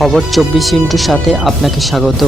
খবর 24 ইন্টুর সাথে আপনাকে স্বাগত।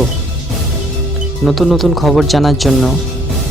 নতুন নতুন খবর জানার জন্য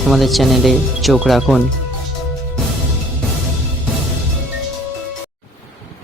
আমাদের চ্যানেলে চোখ রাখুন।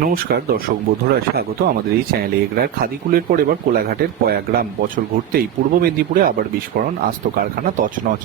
নমস্কার দর্শক বন্ধুরা, স্বাগত আমাদের এই চ্যানেলে। এগরার খাদিকুলের পর এবার কোলাঘাটের পয়াগ্রাম। বছর ঘুরতেই পূর্ব মেদিনীপুরে আবার বিস্ফোরণ, আস্ত কারখানা তছনছ।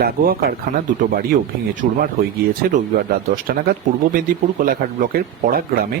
লাগোয়া কারখানা দুটো বাড়িও ভেঙে চুরমার হয়ে গিয়েছে। রবিবার রাত 10টা নাগাদ পূর্ব মেদিনীপুর কোলাঘাট ব্লকের পরাগ গ্রামে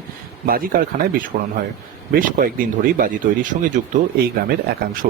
বাজি কারখানায় বিস্ফোরণ হয়। বেশ কয়েকদিন ধরেই বাজি তৈরির সঙ্গে যুক্ত এই গ্রামের একাংশ।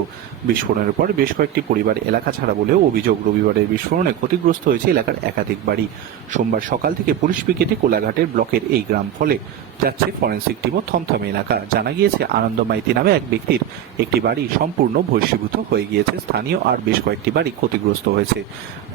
বিস্ফোরণের পর বেশ কয়েকটি পরিবার এলাকা ছাড়া বলেও অভিযোগ। রবিবারের বিস্ফোরণে ক্ষতিগ্রস্ত হয়েছে এলাকার একাধিক বাড়ি। সোমবার সকাল থেকে পুলিশ পিকেটে কোলাঘাটের ব্লকের এই গ্রাম, ফলে যাচ্ছে ফরেন্সিক টিমও থমথমে এলাকা। জানা গিয়েছে, আনন্দ মাইতি নামে এক ব্যক্তির একটি বাড়ি সম্পূর্ণ ভস্মীভূত হয়ে গিয়েছে। স্থানীয় আর বেশ কয়েকটি বাড়ি ক্ষতিগ্রস্ত হয়েছে।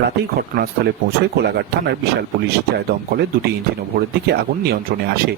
রাতেই ঘটনাস্থলে পৌঁছয় কোলাঘাট থানার বিশাল পুলিশ, যায় দমকলের দুটি ইঞ্জিন। ভোরের দিকে আগুন নিয়ন্ত্রণে আসে।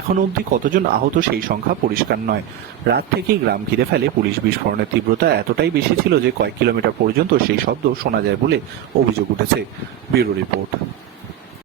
এখনো অবধি কতজন আহত সেই সংখ্যা পরিষ্কার নয়। রাত থেকেই গ্রাম ঘিরে ফেলে পুলিশ। বিস্ফোরণের তীব্রতা এতটাই বেশি ছিল যে কয়েক কিলোমিটার পর্যন্ত সেই শব্দ শোনা যায় বলে অভিযোগ উঠেছে। Bureau report.